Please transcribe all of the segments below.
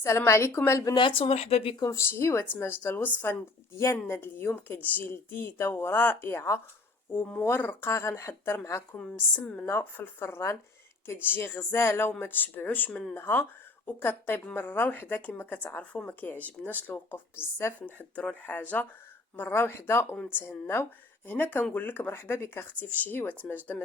السلام عليكم البنات ومرحبا بكم في شهيوة ماجدة. الوصفة ديالنا اليوم كتجي لذيذة ورائعة ومورقة. غنحضر معكم مسمنة في الفران، كتجي غزالة وما تشبعوش منها وكطيب مرة واحدة. كما كتعرفوا ما كيعجبناش الوقوف بزاف، نحضروا الحاجة مرة واحدة ونتهناو. هنا كنقول لك مرحبا بك اختي في شهيوة ماجدة، ما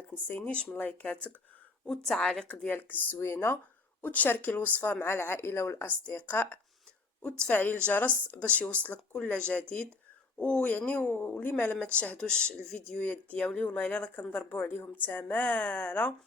تنسينيش من لايكاتك والتعاليق ديالك الزوينه، وتشاركي الوصفة مع العائلة والأصدقاء، وتفعلي الجرس باش يوصلك كل جديد. ولما لما تشاهدوش الفيديوهات ديالي والله الا كنضربوا عليهم تماره.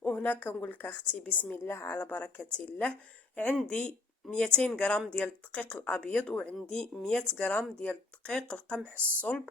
وهنا كنقول لك اختي بسم الله على بركه الله. عندي 200 غرام ديال الدقيق الابيض وعندي 100 غرام ديال الدقيق القمح الصلب،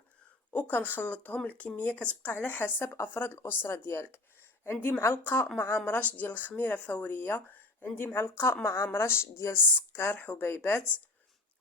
وكنخلطهم. الكميه كتبقى على حسب افراد الاسره ديالك. عندي معلقه مع مرش ديال الخميره فوريه، عندي معلقه مع مرش ديال السكر حبيبات،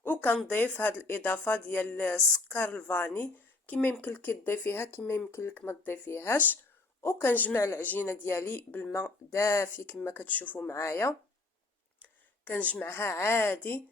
وكنضيف هاد الاضافه ديال السكر الفاني كما يمكن لك تضيفيها كما يمكن لك ما تضيفيهاش. وكنجمع العجينه ديالي بالماء دافي كما كتشوفوا معايا، كنجمعها عادي.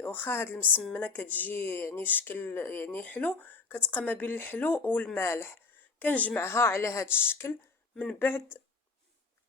واخا هاد المسمنه كتجي شكل حلو، كتبقى ما بين الحلو والمالح. كنجمعها على هاد الشكل. من بعد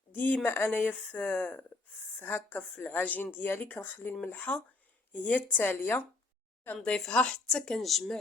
ديما انايا في هكا في العجين ديالي كنخلي الملحه هي التاليه، كنضيفها حتى كنجمع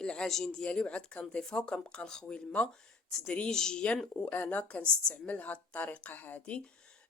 العجين ديالي، وعاد كنضيفها وكنبقى نخوي الماء تدريجيا. وانا كنستعمل هاد الطريقه هذه،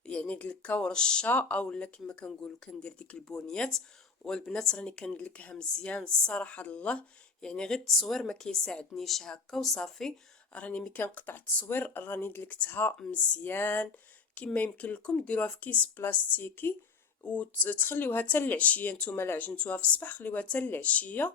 دلكه ورشه اولا كما كنقولوا كندير ديك البونيات. والبنات راني كندلكها مزيان الصراحه الله، غير التصوير ما كيساعدنيش هكا وصافي. راني ملي كنقطع التصوير راني دلكتها مزيان. كما يمكن لكم ديروها في كيس بلاستيكي وتخليوها حتى العشيه. نتوما لا عجنتوها في الصباح خليوها حتى العشيه،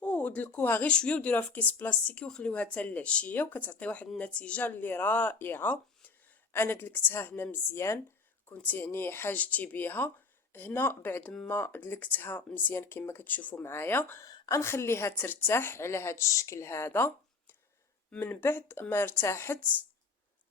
ودلكوها غير شويه وديروها في كيس بلاستيكي وخليوها حتى العشيه، وكتعطي واحد النتيجه اللي رائعه. انا دلكتها هنا مزيان، كنت حاجتي بيها. هنا بعد ما دلكتها مزيان كما كتشوفوا معايا غنخليها ترتاح على هذا الشكل هذا. من بعد ما ارتاحت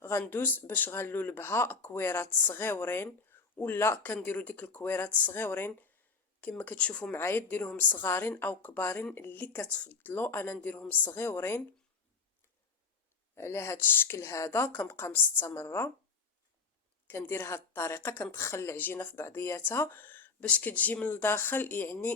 غندوز باش غنلولبها كويرات صغيورين، ولا كنديروا ديك الكويرات صغيورين كما كتشوفوا معايا، ديروهم صغارين او كبارين اللي كتفضلوا. انا نديرهم صغيورين على هذا الشكل هذا. كنبقى مستمره كندير هذه الطريقه، كندخل العجينه في بعضياتها باش كتجي من الداخل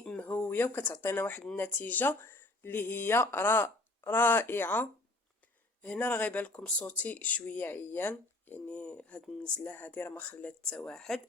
مهويه، وكتعطينا واحد النتيجه اللي هي رائعه. هنا راه غيبان لكم صوتي شويه عيان، هاد النزله هذه راه ما خلات حتى واحد.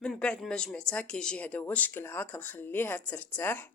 من بعد ما جمعتها كيجي هذا هو شكلها. كنخليها ترتاح.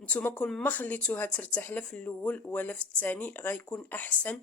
نتوما كون ما خليتوها ترتاح لا في الاول ولا في الثاني غيكون احسن.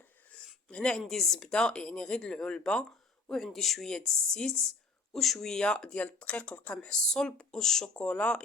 هنا عندي الزبده غير العلبه، وعندي شويه الزيت وشويه ديال الدقيق القمح الصلب والشوكولا،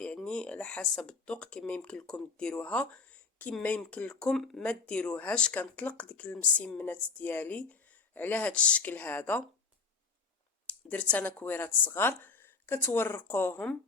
على حسب الذوق كما يمكن لكم ديروها كما يمكن لكم ما ديروهاش. كنطلق ديك المسمنات ديالي على هذا الشكل هذا. درت انا كويرات صغار كتورقوهم،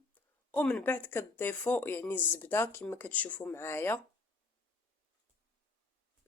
ومن بعد كتضيفوا الزبده كما كتشوفوا معايا.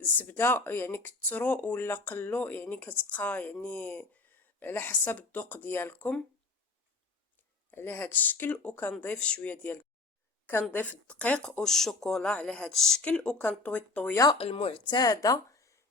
الزبده كتروا ولا قلوا، كتبقى على حسب الذوق ديالكم على هذا الشكل. وكنضيف شويه ديال كنضيف الدقيق والشوكولا على هذا الشكل، وكنطوي الطويه المعتاده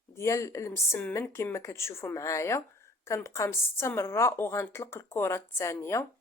ديال المسمن كما كتشوفوا معايا. كنبقى مستمره وغنطلق الكره الثانيه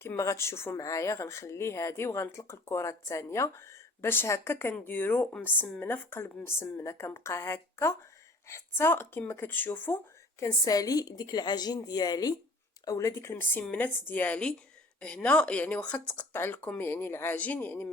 كما غتشوفوا معايا. غنخلي هذه وغنطلق الكره الثانيه باش هكا كنديروا مسمنه في قلب مسمنه. كنبقى هكا حتى كما كتشوفوا كنسالي ديك العجين ديالي اولا ديك المسمنات ديالي. هنا واخا تقطع لكم العجين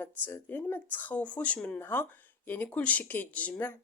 ما تخوفوش منها، كلشي كيتجمع.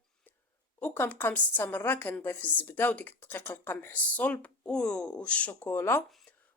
وكنبقى مستمره كنضيف الزبده وديك الدقيق القمح الصلب والشوكولا،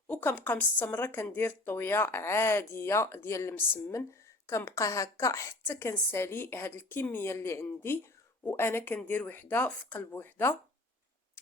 وكنبقى مستمره كندير طويه عاديه ديال المسمن. كنبقى هكا حتى كنسالي هاد الكميه اللي عندي، وانا كندير وحده في قلب وحده.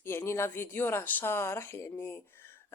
لا فيديو راه شارح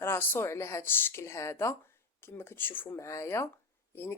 راسو على هاد الشكل هذا كما كتشوفوا معايا.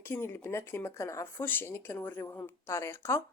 كاين البنات اللي ما كنعرفوش كنوريوهم الطريقه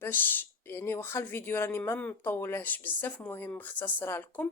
باش واخا الفيديو راني ما مطولهش بزاف، مهم مختصره لكم.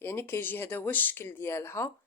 كيجي هذا هو الشكل ديالها.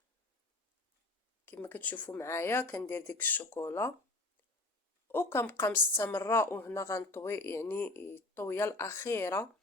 كما كتشوفوا معايا كندير ديك الشوكولا وكنبقى مستمره، وهنا غنطوي يعني الطويه الاخيره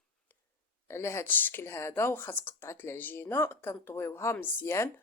على هذا الشكل هذا. واخا تقطعت العجينه كنطويوها مزيان،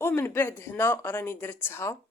ومن بعد هنا راني درتها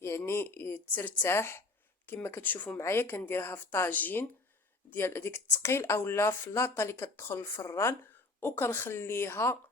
يعني ترتاح. كما كتشوفوا معايا كنديرها في طاجين ديال ديك الثقيل اولا في لاطه اللي كتدخل الفران، وكنخليها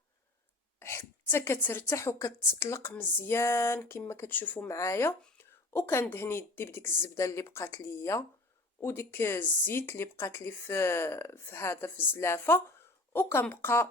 حتى كترتاح وكتطلق مزيان كما كتشوفوا معايا. وكندهن يدي بديك الزبده اللي بقات ليا وديك الزيت اللي بقات لي في هذا في الزلافه، وكنبقى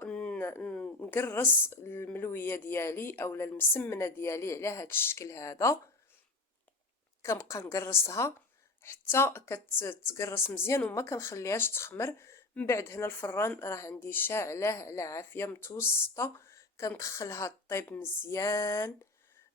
نقرص الملويه ديالي اولا المسمنه ديالي على هذا الشكل هذا. كنبقى نقرصها حتى كتقرص مزيان وما كنخليهاش تخمر. من بعد هنا الفران راه عندي شاعله على عافيه متوسطه، كندخلها طيب مزيان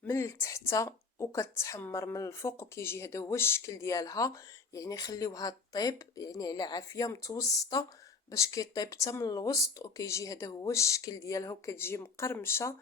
من التحت وكتحمر من الفوق، وكيجي هذا هو الشكل ديالها. يعني خليوها طيب يعني على عافيه متوسطه باش كيطيب حتى من الوسط، وكيجي هذا هو الشكل ديالها وكتجي مقرمشه.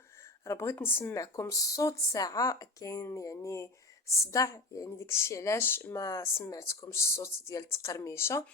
راه بغيت نسمعكم الصوت ساعه كاين يعني صداع، يعني داكشي علاش ما سمعتكمش الصوت ديال التقرميشه.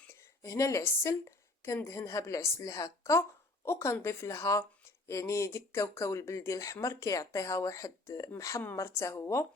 هنا العسل كندهنها بالعسل هكا، وكنضيف لها يعني ديك كاوكاو البلدي الاحمر كيعطيها واحد محمر حتى هو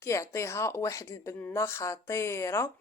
كيعطيها واحد البنه خطيره.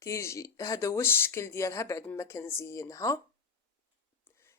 كيجي هذا هو الشكل ديالها بعد ما كنزينها.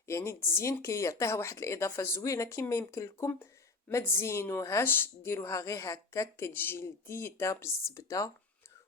يعني التزيين كيعطيها واحد الاضافه زوينه. كما يمكن لكم ما تزينوهاش ديروها غير هكا كتجي لذيذه بالزبده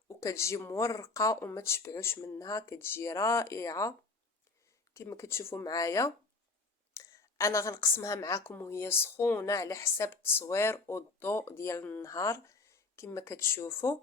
وكتجي مورقه وما تشبعوش منها، كتجي رائعه كما كتشوفوا معايا. انا غنقسمها معاكم وهي سخونه على حساب التصوير والضوء ديال النهار. كما كتشوفوا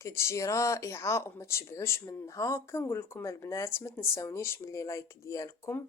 كتجي رائعه وما تشبعوش منها. كنقول لكم البنات ما تنساونيش من لي لايك ديالكم،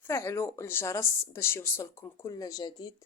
فعلوا الجرس باش يوصلكم كل جديد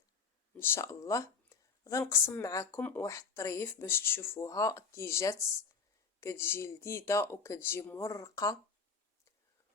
ان شاء الله. غنقسم معاكم واحد الطريف باش تشوفوها كي جات، كتجي لذيذه وكتجي مورقه،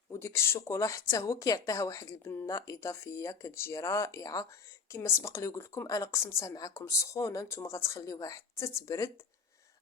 وديك الشوكولا حتى هو كيعطيها واحد البنه اضافيه كتجي رائعه. كما سبق لي قلت لكم انا قسمتها معكم سخونه، نتوما غتخليوها حتى تبرد.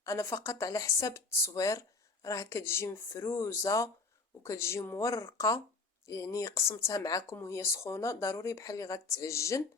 انا فقط على حساب التصوير راه كتجي مفروزه وكتجي مورقه، يعني قسمتها معكم وهي سخونه ضروري بحال اللي غتعجن.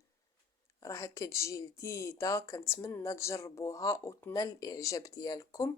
راه كتجي لذيذه، كنتمنى تجربوها وتنال الاعجاب ديالكم.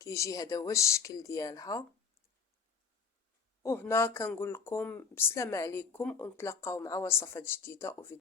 كيجي هذا هو الشكل ديالها. وهنا كنقول لكم بسلامه عليكم ونتلاقاو مع وصفات جديده وفيديو